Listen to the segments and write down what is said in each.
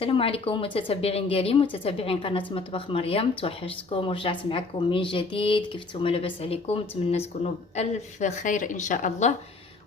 السلام عليكم متتبعين ديالي، متتبعين قناه مطبخ مريم. توحشتكم ورجعت معكم من جديد. كيف نتوما؟ لاباس عليكم؟ نتمنى تكونوا بالف خير ان شاء الله.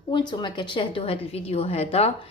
وانتم كتشاهدوا هذا الفيديو هذا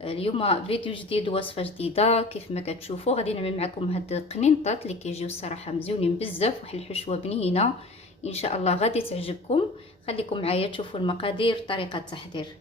اليوم فيديو جديد، وصفه جديده. كيف ما كتشوفوا غادي نعمل معكم هاد القنينطات اللي كيجيو الصراحه مزيونين بزاف، واحد الحشوه بنينه ان شاء الله غادي تعجبكم. خليكم معايا تشوفوا المقادير، طريقه التحضير.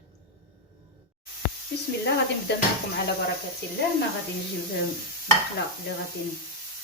بسم الله. غادي نبدا معكم على بركه الله. ما غادي نجيب مقله اللي غادي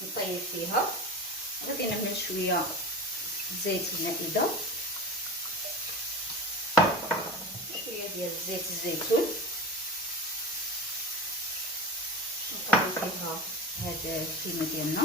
نطيب فيها. غادي نعمل شويه زيت المائده، شويه ديال زيت الزيتون، نقلب فيها هاد الكيمه ديالنا.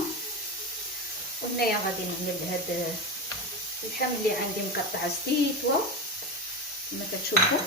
وهنايا غادي نعمل هاد اللحم اللي عندي مقطعه ستيتوا كما كتشوفوا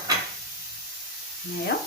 هنايا.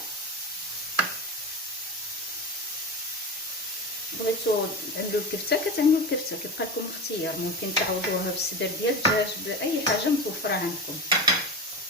بغيتو تعملوا الكفته كتعملوا الكفته، كيبقى لكم الاختيار. ممكن تعوضوها بالصدر ديال الدجاج، باي حاجه متوفره عندكم.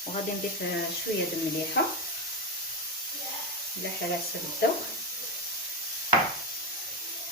وغادي نضيف شويه د المليحه، مليحه على حسب الذوق.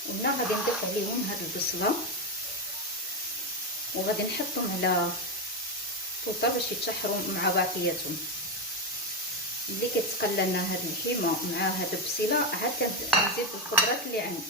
وهنا غادي نضيف عليهم هاد البصله، وغادي نحطهم على فوطه باش يتشحروا مع بعضياتهم. ملي كتقلى لنا هاد اللحيمه مع هاد البصيله عاد كنزيد الخضرات اللي عندي.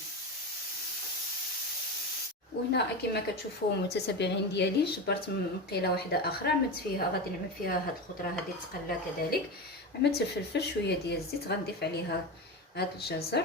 وهنا كما كتشوفوا متتبعين ديالي جبرت مقيله واحده اخرى، عملت فيها غادي نعمل فيها هاد الخضره هذه تقلى كذلك. عملت الفلفل، شويه ديال الزيت، غنضيف عليها هاد الجزر،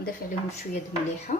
نضيف عليهم شويه د المليحه،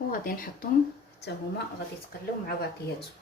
وغادي نحطهم حتى هما غادي يتقلوا مع بعضياتهم.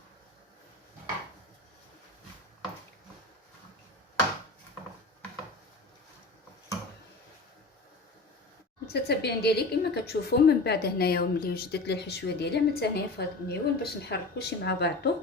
متتبعين ديالي كما كتشوفوا من بعد هنايا ملي وجدت لي الحشوه ديالي عملت هنايا في هذا النيون باش نحرك كلشي مع بعضو.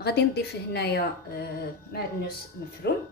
غادي نضيف هنايا معدنوس مفروم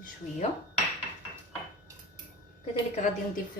بشويه، كذلك غادي نضيف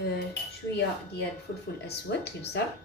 شويه ديال الفلفل الاسود الابزار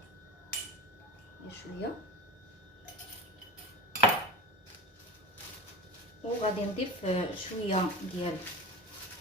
شويه، وغادي نضيف شويه ديال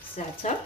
الزعتر.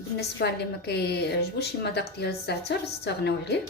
بالنسبه اللي ما كيعجبوش المذاق ديال الزعتر استغناو عليه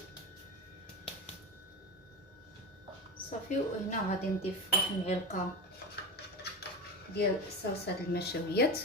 صافي. وهنا غادي نضيف واحد المعلقه ديال صلصه المشويات،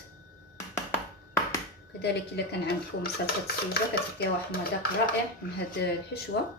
كذلك الا كان عندكم صلصه السوجه كتعطيها واحد المذاق رائع من هاد الحشوه.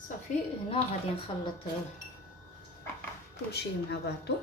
صافي هنا غادي نخلط كلشي مع بعضو.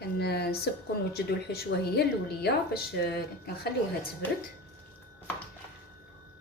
كنسبقوا نوجدوا الحشوه هي الاوليه باش كنخليوها تبرد،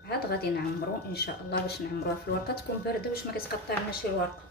عاد غادي نعمرو ان شاء الله باش نعمروها في الورقه تكون بارده باش ما كتقطعناش الورقه.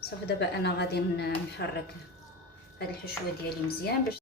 صافي دابا انا غادي نحرك هاد الحشوه ديالي مزيان. باش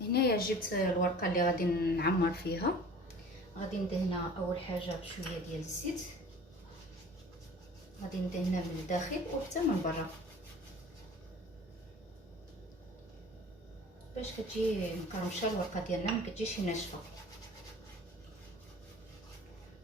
هنايا جبت الورقه اللي غادي نعمر فيها، غادي ندهنها اول حاجه بشويه ديال الزيت، غادي ندهنها من الداخل وحتى من برا باش كتجي مقرمشه الورقه ديالنا، ما كتجيش ناشفه.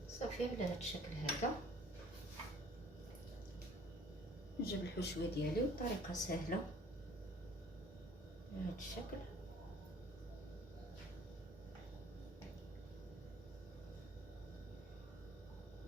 صافي على هذا الشكل هذا نجيب الحشوه ديالي بطريقه سهله بهذا الشكل.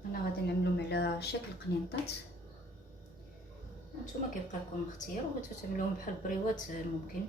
انا غادي نعملهم على شكل قنينطات، نتوما كيبقى لكم الاختيار، بغيتو تعملوهم بحال بريوات ممكن.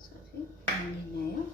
صافي هنايا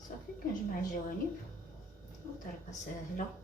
صافي كنجمع الجوانب بطريقه سهله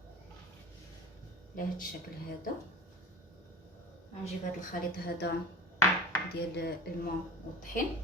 على هذا الشكل هذا. غنجيب هذا الخليط هذا ديال الماء والطحين،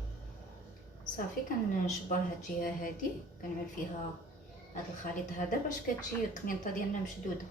صافي كنشبر هاد الجهه هذه كنعمل فيها هذا الخليط هذا باش كتجي القنينطه ديالنا مشدوده،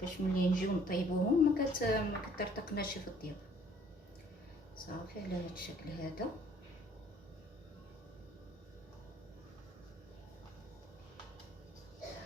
باش ملي نجيو نطيبوهم ما كترتقناش في الطياب. صافي على هذا الشكل هذا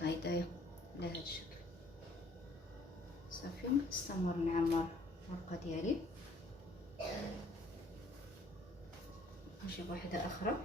هايدايا على هذا الشكل. صافي نستمر نعمر الورقه ديالي. نجيب واحده اخرى.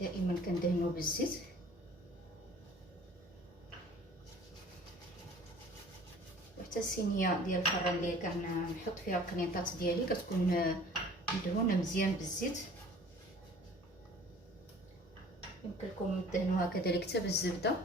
دائما كندهنو بالزيت. وحتى الصينيه ديال الفران اللي كنحط فيها القنيطات ديالي كتكون مدهونه مزيان بالزيت. يمكن لكم تدهنوها كذلك حتى بالزبده،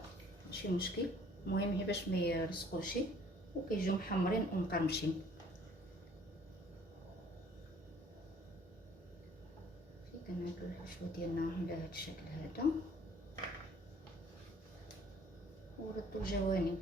ماشي مشكل. المهم هي باش ما يلصقوش وكيجيو محمرين ومقرمشين. كنعملوا الحشوه ديالنا على هذا الشكل هذا وردوا الجوانب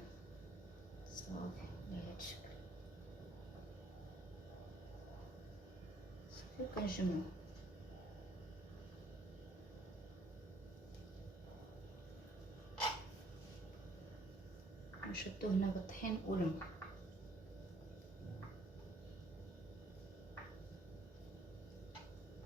صافي على هذا الشكل. صافي وكنجمعوا. نشدو هنا بالطحين والماء.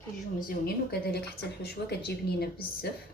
كيجيو مزيونين وكذلك حتى الحشوه كتجي بنينه بزاف.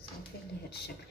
صافي على هذا الشكل.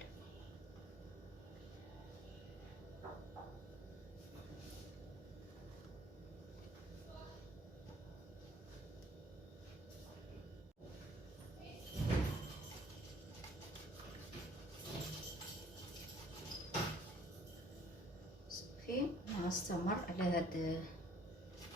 صافي غنستمر على هذا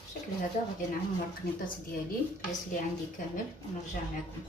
الشكل هذا. غادي نعمر القنيطات ديالي القياس اللي عندي كامل ونرجع معكم.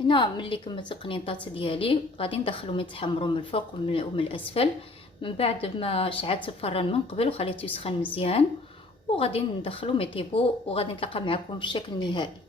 هنا ملي كملت القنيطات ديالي غادي ندخلهم يتحمروا من الفوق ومن الاسفل. من بعد ما شعلت الفران من قبل وخليته يسخن مزيان وغادي ندخلهم يطيبوا وغادي نتلاقى معكم بالشكل النهائي.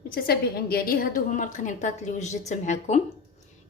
المتتابعين ديالي هادو هما القنيطات اللي وجدت معكم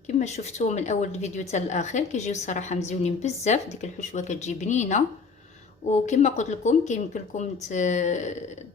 كما شفتوا من اول الفيديو حتى الاخر. كيجيو الصراحه مزيونين بزاف. ديك الحشوه كتجي بنينه وكما قلت لكم كيمكن لكم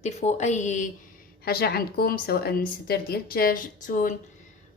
تضيفوا اي حاجه عندكم سواء صدر ديال الدجاج التون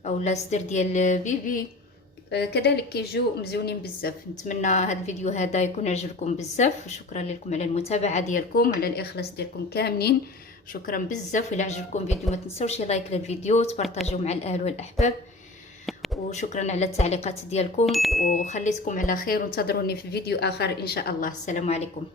او لا صدر ديال بيبي. كذلك كيجيو مزيونين بزاف. نتمنى هذا الفيديو هذا يكون عجبكم بزاف. وشكرا لكم على المتابعه ديالكم على الاخلاص ديالكم كاملين. شكرا بزاف. الى عجبكم الفيديو ما تنساوش لايك للفيديو تبارطاجيو مع الاهل والاحباب. وشكرا على التعليقات ديالكم وخليتكم على خير وانتظروني في فيديو اخر ان شاء الله. السلام عليكم.